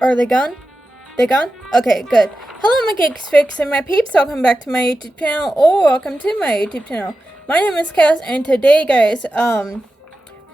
Are they gone? They gone? Okay, good. Hello, my Geeks Fix and my peeps. Welcome back to my YouTube channel, or welcome to my YouTube channel. My name is Cass, and today, guys,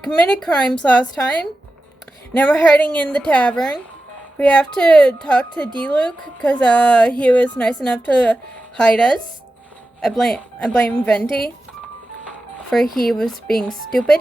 committed crimes last time. Now we're hiding in the tavern. We have to talk to D-Luke, because, he was nice enough to hide us. I blame Venti, for he was being stupid.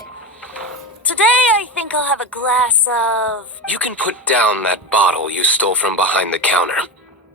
Today I think I'll have a glass of... You can put down that bottle you stole from behind the counter.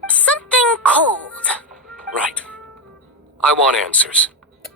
something cold. Right. I want answers.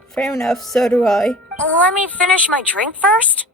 Fair enough, so do I. Let me finish my drink first.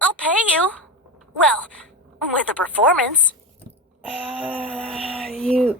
I'll pay you. Well, with a performance. You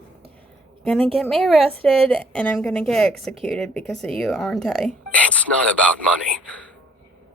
gonna get me arrested, and I'm gonna get executed because of you, aren't I? It's not about money.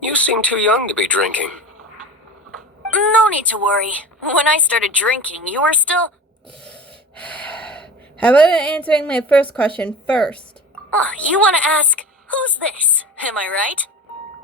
You seem too young to be drinking. No need to worry. When I started drinking, you were still... How about answering my first question first? Oh, you want to ask, who's this? Am I right?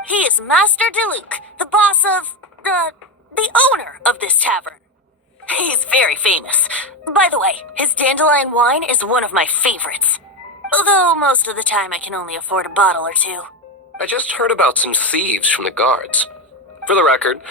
He is Master DeLuke, the boss of... the owner of this tavern. He's very famous. By the way, his dandelion wine is one of my favorites. Although most of the time I can only afford a bottle or two. I just heard about some thieves from the guards. For the record,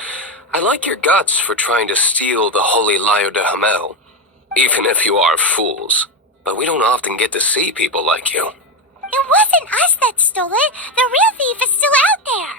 I like your guts for trying to steal the Holy Lyre de Hamel. Even if you are fools. But we don't often get to see people like you. It wasn't us that stole it. The real thief is still out there.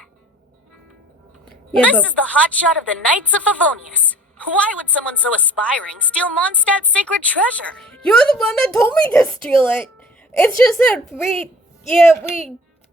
Yeah, This is the hotshot of the Knights of Favonius. Why would someone so aspiring steal Mondstadt's sacred treasure? you're the one that told me to steal it. It's just that we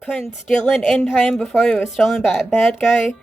couldn't steal it in time before it was stolen by a bad guy.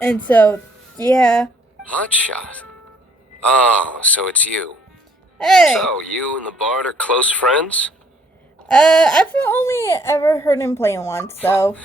And so, yeah. Hotshot? Oh, so it's you. Hey! So, you and the Bard are close friends? I've only ever heard him play once, so...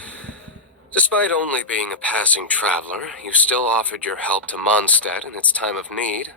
Despite only being a passing traveler, you still offered your help to Mondstadt in its time of need.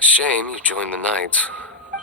Shame you joined the Knights.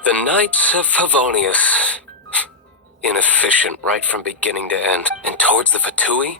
The Knights of Favonius. Inefficient right from beginning to end. And towards the Fatui?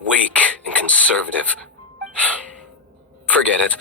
Weak and conservative. Forget it.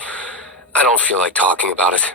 I don't feel like talking about it.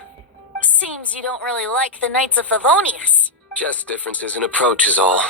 Seems you don't really like the Knights of Favonius. Just differences in approach is all.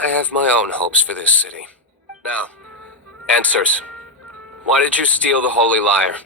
I have my own hopes for this city. Now, answers. Why did you steal the Holy Lyre?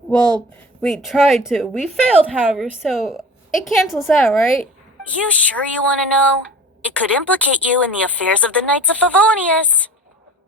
Well, we tried to. We failed, however, so it cancels out, right? You sure you want to know? It could implicate you in the affairs of the Knights of Favonius.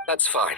That's fine.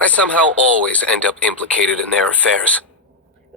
I somehow always end up implicated in their affairs.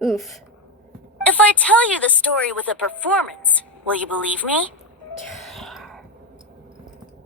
Oof. If I tell you the story with a performance, will you believe me?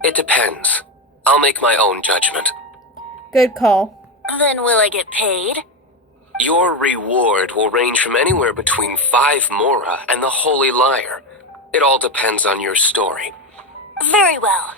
It depends. I'll make my own judgment. Good call. Then will I get paid? Your reward will range from anywhere between 5 mora and the Holy Lyre. It all depends on your story. Very well.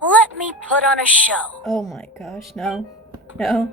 Let me put on a show. Oh my gosh, no. No.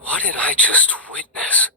What did I just witness?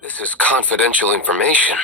This is confidential information.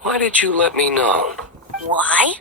Why did you let me know? Why?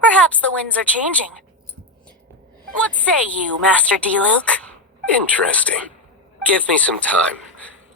Perhaps the winds are changing. What say you, Master DeLuke? Interesting. Give me some time.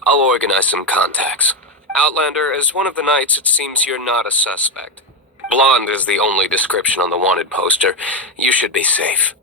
I'll organize some contacts. Outlander, as one of the knights, it seems you're not a suspect. Blonde is the only description on the wanted poster. You should be safe.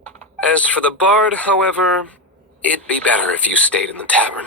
As for the Bard, however, it'd be better if you stayed in the tavern.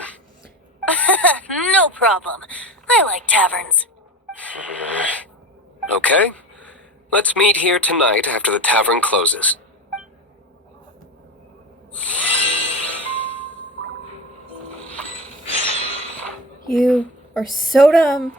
No problem. I like taverns. Okay. Let's meet here tonight after the tavern closes. You are so dumb.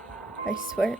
I swear.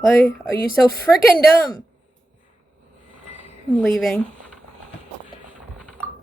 Why are you so freaking dumb? I'm leaving.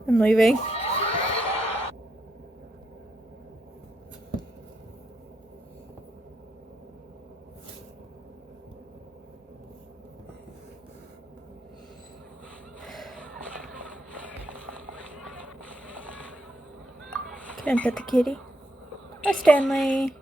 I'm leaving. Can I pet the kitty? Hi, Stanley.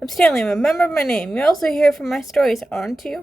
I'm Stanley. Remember my name. You're also here for my stories, aren't you?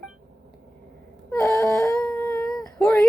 Who are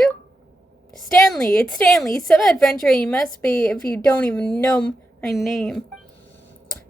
Stanley. It's Stanley. Some adventurer you must be if you don't even know my name.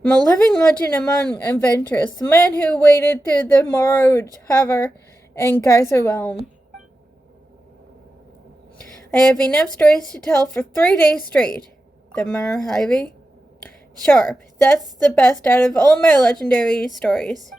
I'm a living legend among adventurers. The man who waded through the Morrow Tower and Geyser Realm. I have enough stories to tell for 3 days straight. The Marhive? Sharp. That's the best out of all my legendary stories.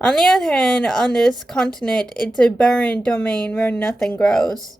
On the other hand, on this continent, it's a barren domain where nothing grows.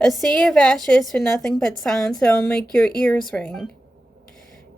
A sea of ashes with nothing but silence that will make your ears ring.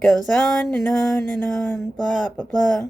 Goes on and on and on, blah, blah, blah.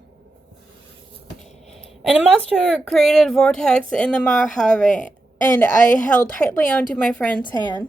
And the monster created a vortex in the Marhive, and I held tightly onto my friend's hand.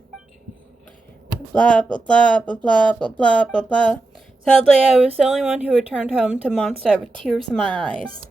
Blah, blah, blah, blah, blah, blah, blah, blah, blah. Sadly, I was the only one who returned home to Mondstadt with tears in my eyes.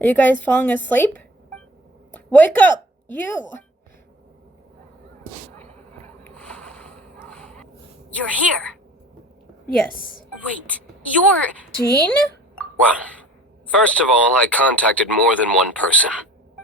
Are you guys falling asleep? Wake up! You! You're here. Yes. Wait, you're... Jean? Well, first of all, I contacted more than one person.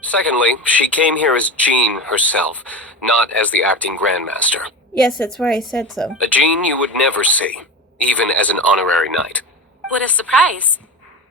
Secondly, she came here as Jean herself, not as the acting Grandmaster. Yes, that's why I said so. A Jean you would never see, even as an honorary knight. What a surprise.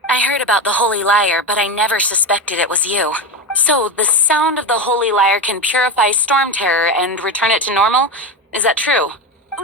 I heard about the Holy Lyre, but I never suspected it was you. So, the sound of the Holy Lyre can purify Storm Terror and return it to normal? Is that true?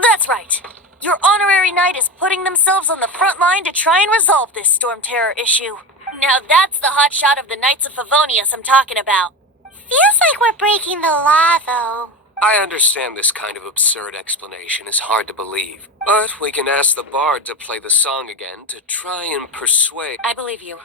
That's right. Your honorary knight is putting themselves on the front line to try and resolve this Storm Terror issue. Now that's the hot shot of the Knights of Favonius I'm talking about. Feels like we're breaking the law, though. I understand this kind of absurd explanation is hard to believe, but we can ask the bard to play the song again to try and persuade... I believe you.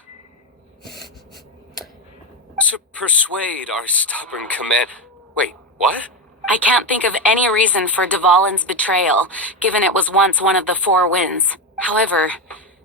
To persuade our stubborn command... Wait, what? I can't think of any reason for Dvalin's betrayal, given it was once one of the Four Winds. However,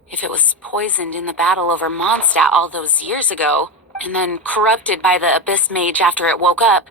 if it was poisoned in the battle over Mondstadt all those years ago, and then corrupted by the Abyss Mage after it woke up,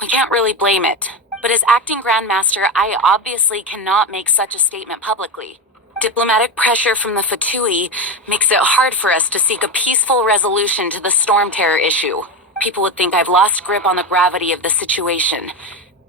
we can't really blame it. But as acting Grandmaster, I obviously cannot make such a statement publicly. Diplomatic pressure from the Fatui makes it hard for us to seek a peaceful resolution to the Storm Terror issue. People would think I've lost grip on the gravity of the situation.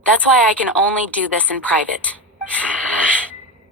That's why I can only do this in private.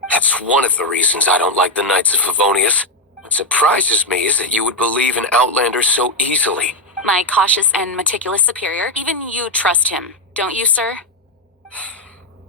That's one of the reasons I don't like the Knights of Favonius. What surprises me is that you would believe in Outlander so easily. My cautious and meticulous superior, even you trust him, don't you, sir?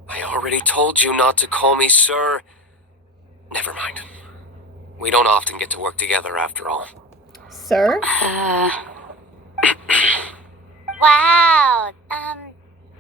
I already told you not to call me sir. Never mind. We don't often get to work together after all. Sir? Wow,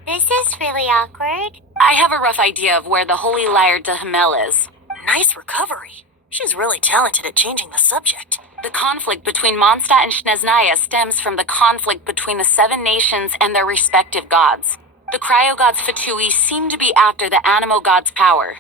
this is really awkward. I have a rough idea of where the Holy Lyre de Hamel is. Nice recovery. She's really talented at changing the subject. The conflict between Mondstadt and Snezhnaya stems from the conflict between the Seven Nations and their respective gods. The Cryogods Fatui seem to be after the Animo God's power.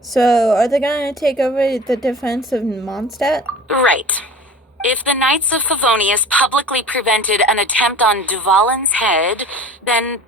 So, are they gonna take over the defense of Mondstadt? Right. If the Knights of Favonius publicly prevented an attempt on Dvalin's head, then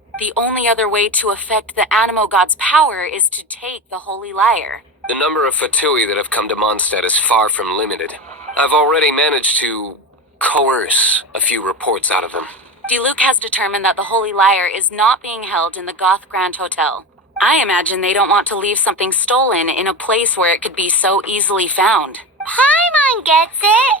the only other way to affect the Animo God's power is to take the Holy Lyre. The number of Fatui that have come to Mondstadt is far from limited. I've already managed to coerce a few reports out of them. Diluc has determined that the Holy Lyre is not being held in the Goth Grand Hotel. I imagine they don't want to leave something stolen in a place where it could be so easily found. Paimon gets it.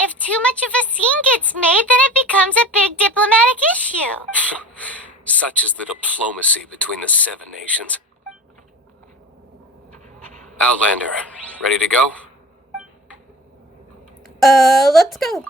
If too much of a scene gets made, then it becomes a big diplomatic issue. Such is the diplomacy between the Seven Nations. Outlander, ready to go? Let's go.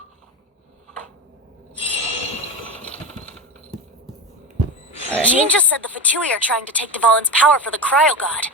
Jean just said the Fatui are trying to take Dvalin's power for the Cryogod.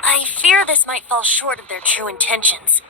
I fear this might fall short of their true intentions.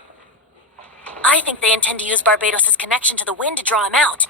I think they intend to use Barbados' connection to the wind to draw him out.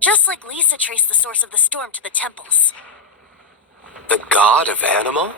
Just like Lisa traced the source of the storm to the temples. The god of Animo?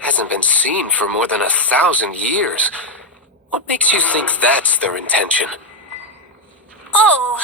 Hasn't been seen for more than 1,000 years. What makes you think that's their intention? Oh,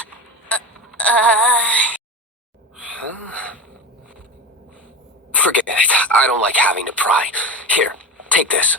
Forget it. I don't like having to pry. Here, take this.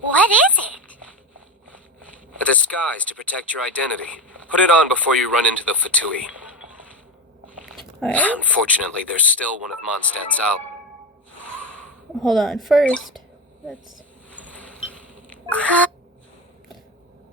What is it? A disguise to protect your identity. Put it on before you run into the Fatui. Alright. Unfortunately, there's still one of Mondstadt's out. Hold on. First, let's.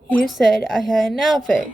You said I had an outfit.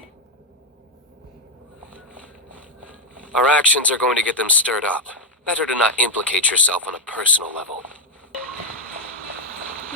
Our actions are going to get them stirred up. Better to not implicate yourself on a personal level.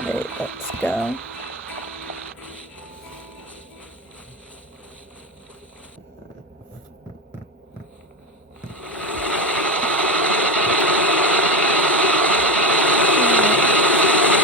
Wait, let's go.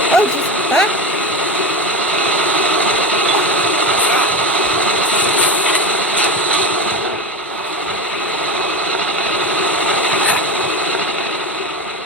Oh, just ah.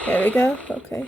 There we go. Okay.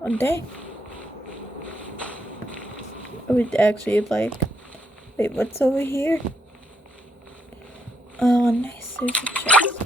Oh, dang. I would actually like. Wait, what's over here? Oh, nice. There's a chest.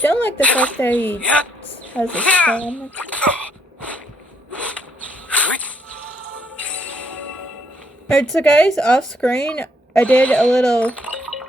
Don't like the fact that he has a spell on it. Alright, so guys, off screen, I did a little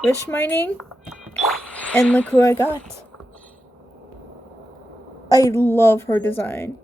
wish mining, and look who I got. I love her design.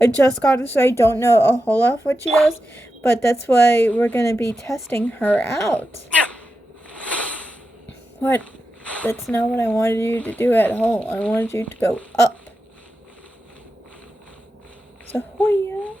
I just got her, so I don't know a whole lot of what she does, but that's why we're going to be testing her out. What? That's not what I wanted you to do at home. I wanted you to go up. So, hoya.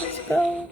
Let's go.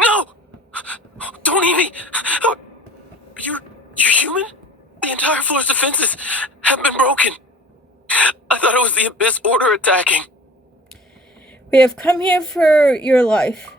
No! Don't eat me! You're human? The entire floor's defenses have been broken. I thought it was the Abyss Order attacking. We have come here for your life.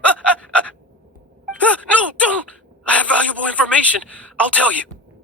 No, don't! I have valuable information. I'll tell you.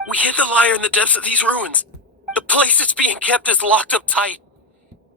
We hid the lyre in the depths of these ruins. The place it's being kept is locked up tight.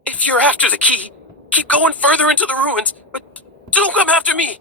If you're after the key, keep going further into the ruins, but don't come after me.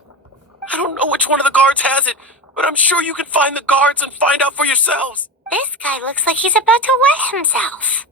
I don't know which one of the guards has it, but I'm sure you can find the guards and find out for yourselves. This guy looks like he's about to wet himself.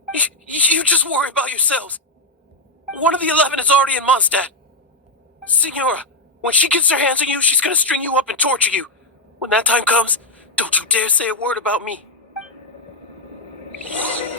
You just worry about yourselves. One of the 11 is already in Mondstadt. Signora, when she gets her hands on you, she's gonna string you up and torture you. When that time comes, don't you dare say a word about me.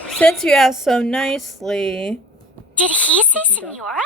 Since you asked so nicely. Did he say Signora?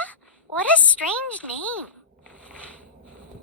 What a strange name.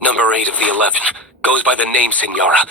Number 8 of the 11 goes by the name Signora.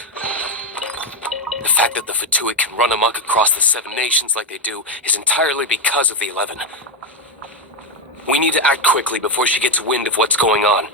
The fact that the Fatuit can run amok across the 7 nations like they do is entirely because of the 11. We need to act quickly before she gets wind of what's going on.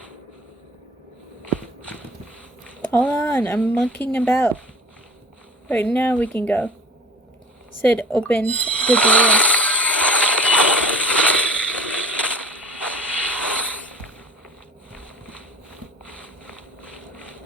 Hold on, I'm looking about. Right now we can go. Sid, open the door.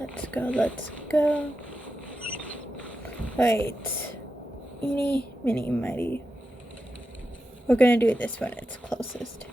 Let's go, let's go. Wait. Eeny, mini, mighty. We're gonna do this when it's closest.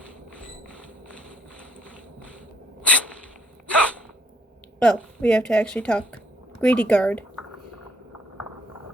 Well, we have to actually talk. Greedy guard.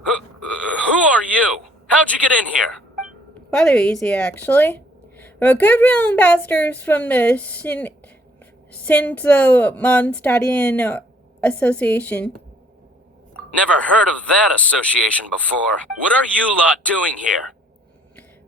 Who are you? How'd you get in here? Rather easy, actually. We're goodwill ambassadors from the Shinzo Mondstadtian Association. Never heard of that association before. What are you lot doing here?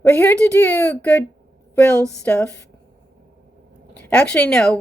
We're here to do goodwill stuff. Actually, no.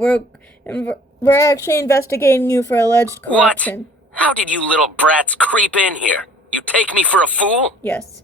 We're actually investigating you for alleged corruption. What? How did you little brats creep in here? You take me for a fool? Yes.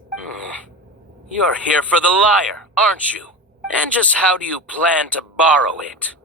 You're here for the lyre, aren't you? And just how do you plan to borrow it?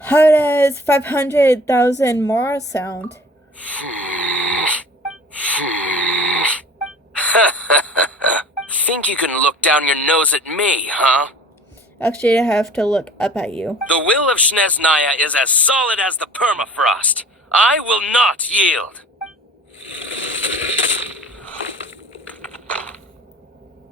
How does 500,000 more sound? Think you can look down your nose at me, huh? Actually, I have to look up at you. The will of Snezhnaya is as solid as the permafrost. I will not yield.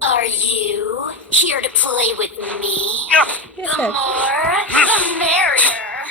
Are you here to play with me? Yes, The yes. more, the merrier.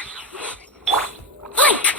Blink!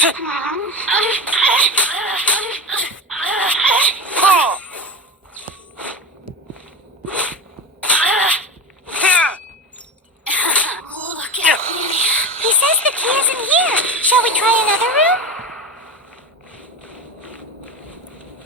He says the key is in here. Shall we try another room?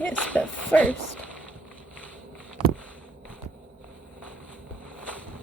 Yes, but first,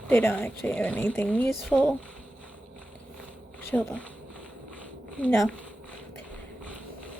they don't actually have anything useful. Hold on. No.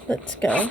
Let's go.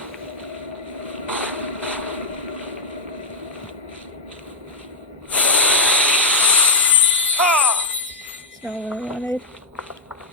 It's not what I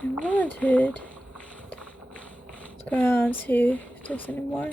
wanted. Let's go around and see if there's any more.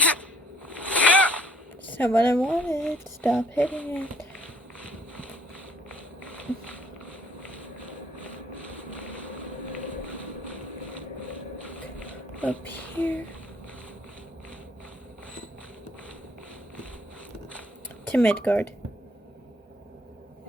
It's not what I wanted. Stop hitting it. Up here. To Midgard.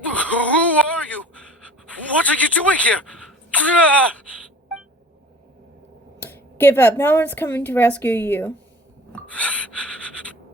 Who are you? What are you doing here? Give up. No one's coming to rescue you.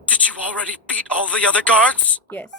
Did you already beat all the other guards? Yes.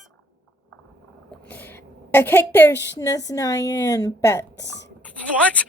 I kicked their Schneznayan bets. What?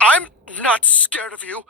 I'm not scared of you.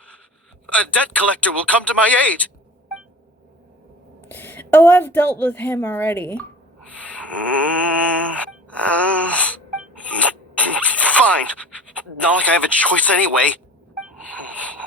A debt collector will come to my aid. Oh, I've dealt with him already. Fine. Not like I have a choice anyway.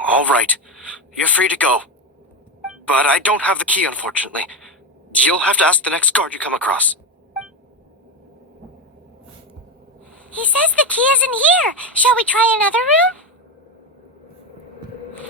All right. You're free to go. But I don't have the key, unfortunately. You'll have to ask the next guard you come across. He says the key is in here. Shall we try another room?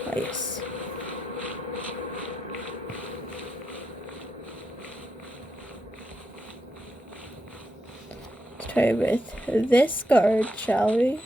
Oh, yes. Let's try with this guard, shall we?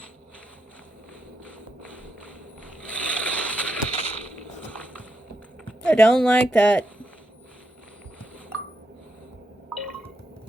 I don't like that.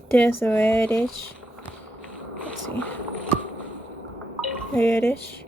There's a reddish. Let's see. Reddish.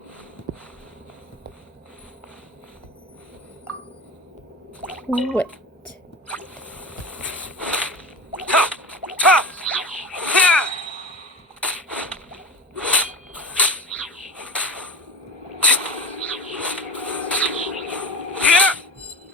Wet.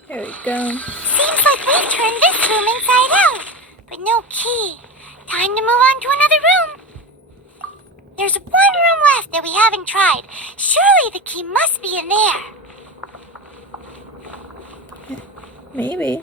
There we go. Seems like we've turned this room inside out, but no key. Time to move on to another room. There's one room left that we haven't tried. Surely the key must be in there. Maybe.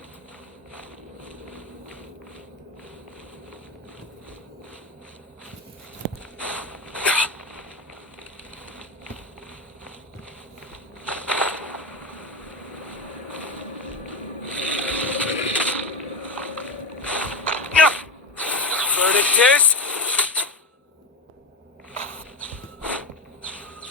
Verdict is...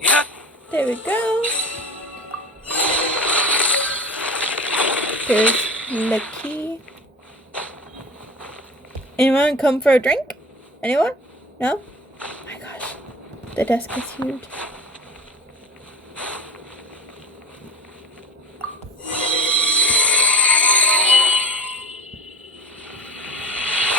Yeah. There we go. There's the key. Anyone come for a drink? Anyone? No? Oh my gosh. The desk is huge.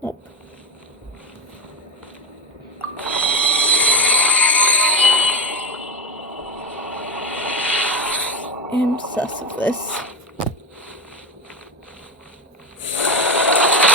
Nope. I'm sus of this.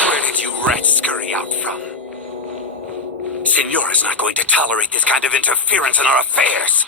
Where did you rats scurry out from? Signora's not going to tolerate this kind of interference in our affairs.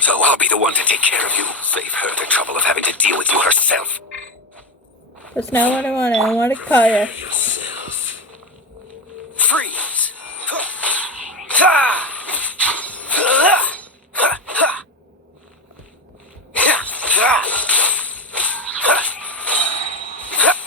So I'll be the one to take care of you. Save her the trouble of having to deal with you herself. That's not what I wanted. I want to call you. Freeze!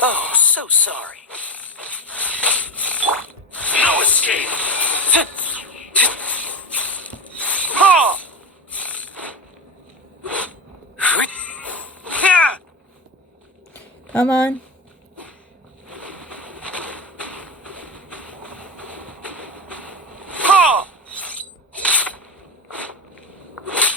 Oh, so sorry. No escape! Come on.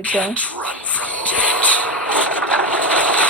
we go. Can't run from death.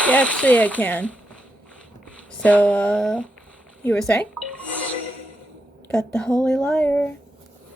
Yeah, actually I can. So, you were saying? Got the Holy Liar.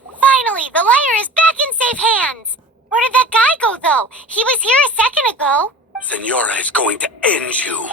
Finally, the liar is back in safe hands. Where did that guy go, though? He was here a second ago. Senora is going to end you.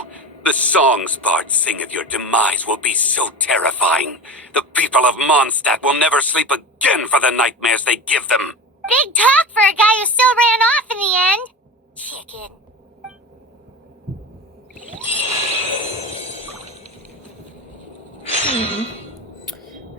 The songs bards sing of your demise will be so terrifying. The people of Mondstadt will never sleep again for the nightmares they give them. Big talk for a guy who still ran off in the end. Chicken.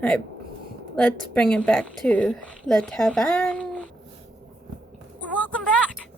Alright, let's bring it back to Le Tavern. Welcome back.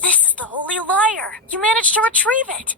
This is the Holy Lyre. You managed to retrieve it.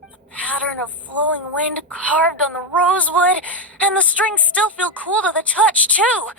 The pattern of flowing wind carved on the rosewood, and the strings still feel cool to the touch, too.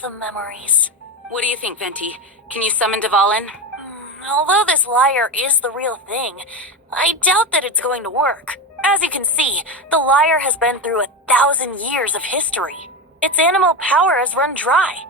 The memories. What do you think, Venti? Can you summon Dvalin? Although this lyre is the real thing, I doubt that it's going to work. As you can see, the lyre has been through 1,000 years of history. Its animal power has run dry.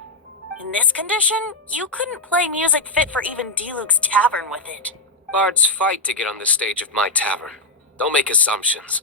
In this condition, you couldn't play music fit for even Diluc's tavern with it. Bards fight to get on the stage of my tavern. Don't make assumptions.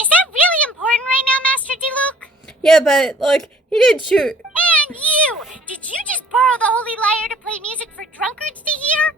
Is that really important right now, Master Diluc? Yeah, but, like, he did shoot. And you! Did you just borrow the Holy Lyre to play music for drunkards to hear?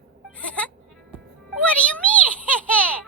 What do you mean?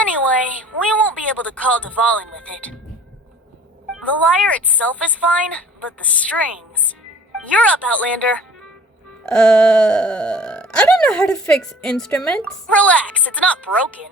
Anyway, we won't be able to call Dvalin with it. The lyre itself is fine, but the strings... You're up, Outlander. I don't know how to fix instruments. Relax, it's not broken.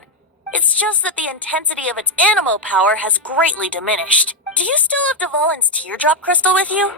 It's just that the intensity of its animal power has greatly diminished. Do you still have Dvalin's teardrop crystal with you?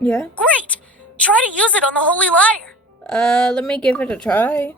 Yeah. Great! Try to use it on the Holy Lyre. Let me give it a try.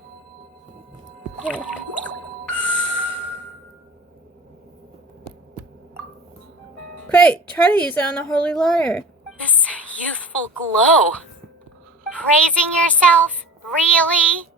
Great, try to use it on the Holy Lyre. This youthful glow. Praising yourself? Really?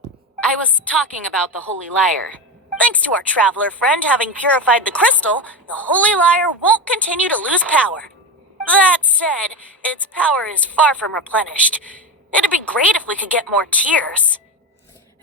I was talking about the Holy Lyre. Thanks to our traveler friend having purified the crystal, the Holy Lyre won't continue to lose power. That said, its power is far from replenished. It'd be great if we could get more tears.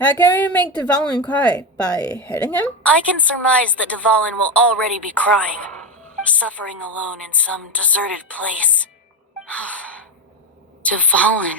How can we make Dvalin cry? By hitting him? I can surmise that Dvalin will already be crying, suffering alone in some deserted place. Dvalin.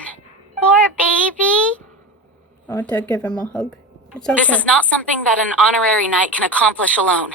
Poor baby. I want to give him a hug. It's okay. This is not something that an honorary knight can accomplish alone.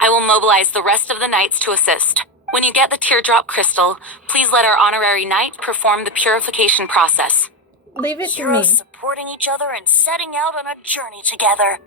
I will mobilize the rest of the knights to assist. When you get the teardrop crystal, please let our honorary knight perform the purification process. Leave it to me. Heroes supporting each other and setting out on a journey together.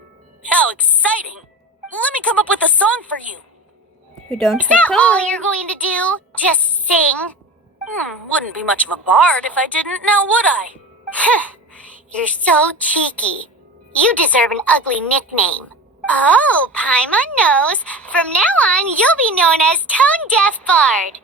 How exciting! Let me come up with a song for you. We don't Is have that all time. you're going to do? Just sing? Wouldn't be much of a bard if I didn't, now would I? You're so cheeky. You deserve an ugly nickname. Oh, Paimon knows. From now on, you'll be known as Tone Deaf Bard.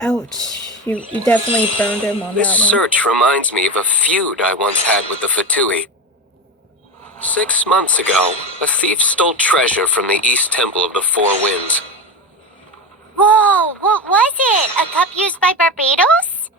Ouch. You definitely burned him on This that one. search reminds me of a feud I once had with the Fatui. 6 months ago, a thief stole treasure from the East Temple of the Four Winds. Whoa, what was it? A cup used by Barbados?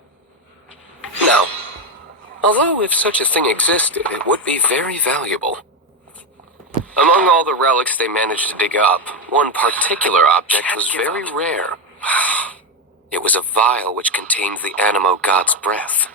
Now, although if such a thing existed, it would be very valuable. Among all the relics they managed to dig up, one particular object was very rare. It was a vial which contained the Animo god's breath.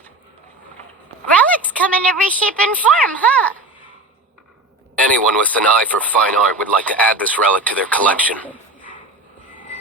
Relics come in every shape and form, huh? Anyone with an eye for fine art would like to add this relic to their collection.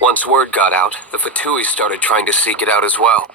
Once word got out, the Fatui started trying to seek it out as well.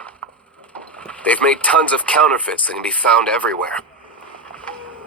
They've made tons of counterfeits that can be found everywhere.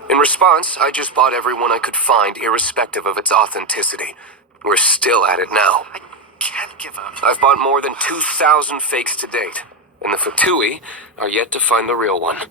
In response, I just bought every one I could find, irrespective of its authenticity. We're still at it now. I can't give up. I've bought more than 2,000 fakes to date, and the Fatui are yet to find the real one.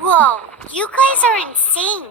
Whoa, you guys are insane.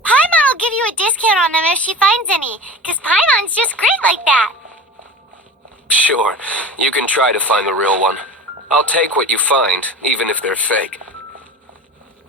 Paimon will give you a discount on them if she finds any, because Paimon's just great like that. Sure, you can try to find the real one. I'll take what you find, even if they're fake.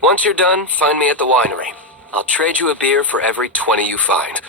Once you're done, find me at the winery. I'll trade you a beer for every 20 you find.